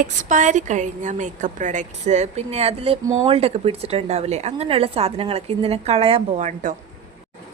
Expiry കഴിഞ്ഞ makeup products പിന്നെ അതിൽ മോൾഡൊക്കെ പിടിച്ചിട്ടുണ്ടാവില്ലേ, അങ്ങനെയുള്ള സാധനങ്ങളൊക്കെ ഇന്നിനെ കളയാൻ പോവാണ് കേട്ടോ.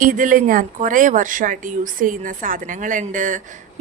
ഇതിൽ ഞാൻ കുറേ വർഷമായിട്ട് യൂസ് ചെയ്യുന്ന സാധനങ്ങളുണ്ട്,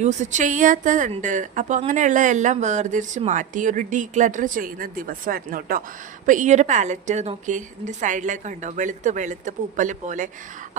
യൂസ് ചെയ്യാത്തതുണ്ട്. അപ്പോൾ അങ്ങനെയുള്ള എല്ലാം വേർതിരിച്ച് മാറ്റി ഒരു ഡീക്ലട്ടർ ചെയ്യുന്ന ദിവസമായിരുന്നു കേട്ടോ. അപ്പോൾ ഈ ഒരു പാലറ്റ് നോക്കി, ഇതിൻ്റെ സൈഡിലേക്ക് കണ്ടോ, വെളുത്ത് വെളുത്ത് പൂപ്പൽ പോലെ.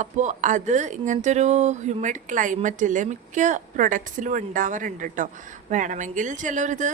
അപ്പോൾ അത് ഇങ്ങനത്തെ ഒരു ഹ്യൂമിഡ് ക്ലൈമറ്റിൽ മിക്ക പ്രൊഡക്ട്സിലും ഉണ്ടാവാറുണ്ട് കേട്ടോ. വേണമെങ്കിൽ ചിലരിത്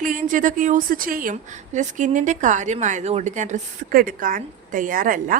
ക്ലീൻ ചെയ്തൊക്കെ യൂസ് ചെയ്യും. പക്ഷേ സ്കിന്നിൻ്റെ കാര്യമായതുകൊണ്ട് ഞാൻ റിസ്ക് എടുക്കാൻ തയ്യാറല്ല.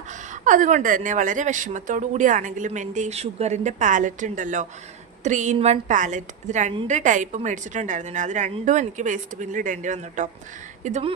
അതുകൊണ്ട് തന്നെ വളരെ വിഷമത്തോടു കൂടിയാണെങ്കിലും എൻ്റെ ഈ ഷുഗറിൻ്റെ പാലറ്റ് ഉണ്ടല്ലോ, 3-in-1 പാലറ്റ്, ഇത് 2 ടൈപ്പ് മേടിച്ചിട്ടുണ്ടായിരുന്നു. അത് രണ്ടും എനിക്ക് വേസ്റ്റ് ബിന്നിൽ ഇടേണ്ടി വന്നു കേട്ടോ. ഇതും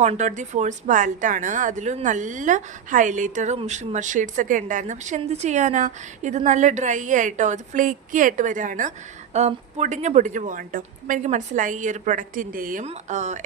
കോണ്ടോർ ദി ഫോഴ്സ് പാലറ്റാണ്. അതിലും നല്ല ഹൈലൈറ്ററും ഷിമ്മർ ഷെയ്ഡ്സൊക്കെ ഉണ്ടായിരുന്നു. പക്ഷെ എന്ത് ചെയ്യാനാ, ഇത് നല്ല ഡ്രൈ ആയിട്ടോ, ഇത് ഫ്ലേക്കി ആയിട്ട് വരികയാണ്, പൊടിഞ്ഞ് പോകാൻ കേട്ടോ. അപ്പം എനിക്ക് മനസ്സിലായി ഈ ഒരു പ്രൊഡക്റ്റിൻ്റെയും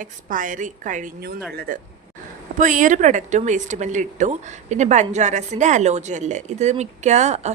എക്സ്പയറി കഴിഞ്ഞു എന്നുള്ളത്. അപ്പോൾ ഈ ഒരു പ്രൊഡക്റ്റും വേസ്റ്റ് ബിന്നിൽ ഇട്ടു. പിന്നെ ബഞ്ചാറസിൻ്റെ അലോജെല്ല്, ഇത് മിക്ക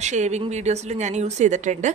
ഷേവിങ് വീഡിയോസിലും ഞാൻ യൂസ് ചെയ്തിട്ടുണ്ട്.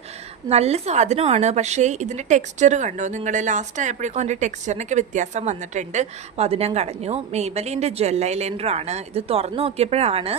നല്ല സാധനമാണ്, പക്ഷേ ഇതിൻ്റെ ടെക്സ്ചർ കണ്ടോ നിങ്ങൾ, ലാസ്റ്റ് ആയപ്പോഴേക്കും അതിൻ്റെ ടെക്സ്ചറിനൊക്കെ വ്യത്യാസം വന്നിട്ടുണ്ട്. അപ്പോൾ അത് ഞാൻ കളഞ്ഞു. മെയ്ബലിൻ്റെ ജെൽ ഐലൈനറാണ്. ഇത് തുറന്നു നോക്കിയപ്പോഴാണ്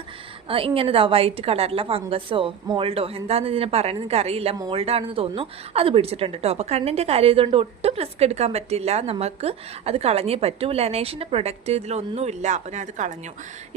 ഇങ്ങനെ വൈറ്റ് കളറിലെ ഫംഗസോ മോൾഡോ എന്താണെന്ന് ഇതിനെ പറയണമെന്ന് എനിക്കറിയില്ല, മോൾഡാണെന്ന് തോന്നുന്നു, അത് പിടിച്ചിട്ടുണ്ട് കേട്ടോ. അപ്പോൾ കണ്ണിൻ്റെ കാര്യം ഇതുകൊണ്ട് ഒട്ടും റിസ്ക് എടുക്കാൻ പറ്റില്ല, നമുക്ക് അത് കളഞ്ഞേ പറ്റൂ. ലാനേഷിൻ്റെ പ്രൊഡക്റ്റ് ഇതിലൊന്നുമില്ല, അപ്പോൾ ഞാൻ അത് കളഞ്ഞു.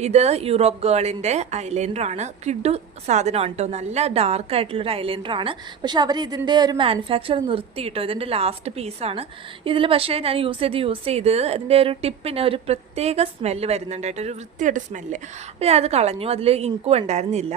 ഇത് യൂറോപ്പ് ഗേളിൻ്റെ ഐലൈനറാണ്. കിഡു സാധനമാണ് കേട്ടോ, നല്ല ഡാർക്കായിട്ടുള്ളൊരു ഐലൈനറാണ്. പക്ഷേ അവർ ഇതിൻ്റെ ഒരു മാനുഫാക്ചർ നിർത്തി കേട്ടോ, ഇതിൻ്റെ ലാസ്റ്റ് പീസാണ് ഇതിൽ. പക്ഷേ ഞാൻ യൂസ് ചെയ്ത് അതിൻ്റെ ഒരു ടിപ്പിന് ഒരു പ്രത്യേക സ്മെല്ല് വരുന്നുണ്ട് കേട്ടോ, ഒരു വൃത്തിയായിട്ട് സ്മെല്ല്. അപ്പോൾ ഞാൻ അത് കളഞ്ഞു. അതിൽ ഇങ്കും ഉണ്ടായിരുന്നില്ല.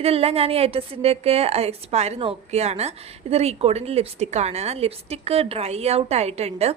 ഇതെല്ലാം ഞാൻ ഈ ഐറ്റംസിൻ്റെയൊക്കെ എക്സ്പയറി നോക്കിയാണ്. ഇത് റീകോഡിൻ്റെ ലിപ്സ്റ്റിക്കാണ്. ലിപ്സ്റ്റിക്ക് ഡ്രൈ ഔട്ട് ആയിട്ടുണ്ട്.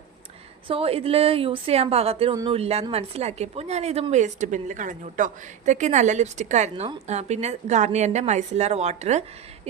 സോ ഇതിൽ യൂസ് ചെയ്യാൻ പാകത്തിനൊന്നും ഇല്ല എന്ന് മനസ്സിലാക്കിയപ്പോൾ ഞാൻ ഇതും വേസ്റ്റ് ബിന്നിൽ കളഞ്ഞു കേട്ടോ. ഇതൊക്കെ നല്ല ലിപ്സ്റ്റിക്കായിരുന്നു. പിന്നെ ഗാർണിയറിൻ്റെ മൈസിലർ വാട്ടർ,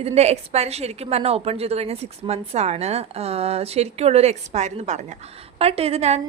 ഇതിൻ്റെ എക്സ്പയറി ശരിക്കും പറഞ്ഞാൽ ഓപ്പൺ ചെയ്ത് കഴിഞ്ഞാൽ 6 months ആണ് ശരിക്കുള്ളൊരു എക്സ്പയറി എന്ന് പറഞ്ഞാൽ. ബട്ട് ഇത് ഞാൻ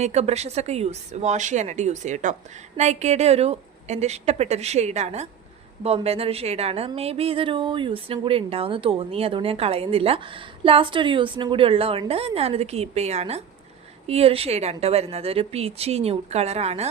മേക്കപ്പ് ബ്രഷസൊക്കെ വാഷ് ചെയ്യാനായിട്ട് യൂസ് ചെയ്യും കേട്ടോ. നൈക്കയുടെ ഒരു എൻ്റെ ഇഷ്ടപ്പെട്ടൊരു ഷെയ്ഡാണ്, ബോംബെ എന്നൊരു ഷെയ്ഡാണ്. മേ ബി ഇതൊരു യൂസിനും കൂടി ഉണ്ടാവുമെന്ന് തോന്നി, അതുകൊണ്ട് ഞാൻ കളയുന്നില്ല. ലാസ്റ്റ് ഒരു യൂസിനും കൂടി ഉള്ളതുകൊണ്ട് ഞാനിത് കീപ്പ് ചെയ്യാണ്. ഈ ഒരു ഷെയ്ഡാണ് കേട്ടോ വരുന്നത്, ഒരു പീച്ചി ന്യൂഡ് കളറാണ്.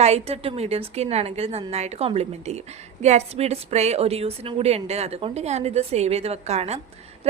ലൈറ്റ് ടു മീഡിയം സ്കിൻ ആണെങ്കിൽ നന്നായിട്ട് കോംപ്ലിമെൻറ്റ് ചെയ്യും. ഗാറ്റ്സ്ബിയുടെ സ്പ്രേ ഒരു യൂസിനും കൂടി ഉണ്ട്, അതുകൊണ്ട് ഞാനിത് സേവ് ചെയ്ത് വെക്കാണ്.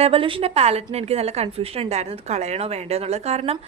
റെവല്യൂഷൻ്റെ പാലറ്റിന് എനിക്ക് നല്ല കൺഫ്യൂഷൻ ഉണ്ടായിരുന്നു, ഇത് കളയണോ വേണ്ടോ എന്നുള്ളത്. കാരണം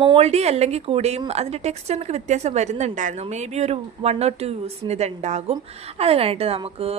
മോൾഡി അല്ലെങ്കിൽ കൂടിയും അതിൻ്റെ ടെക്സ്ചറിനൊക്കെ വ്യത്യാസം വരുന്നുണ്ടായിരുന്നു. മേ ബി ഒരു 1 or 2 യൂസിന് ഇതുണ്ടാകും. അത് കഴിഞ്ഞിട്ട് നമുക്ക്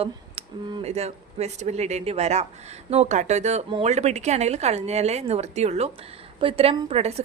ഇത് വേസ്റ്റ് ബിന്നിൽ ഇടേണ്ടി വരാം. നോക്കാം കേട്ടോ, ഇത് മോൾഡ് പിടിക്കുകയാണെങ്കിൽ കളഞ്ഞാലേ നിവൃത്തിയുള്ളൂ. അപ്പോൾ ഇത്രയും പ്രൊഡക്ട്സ്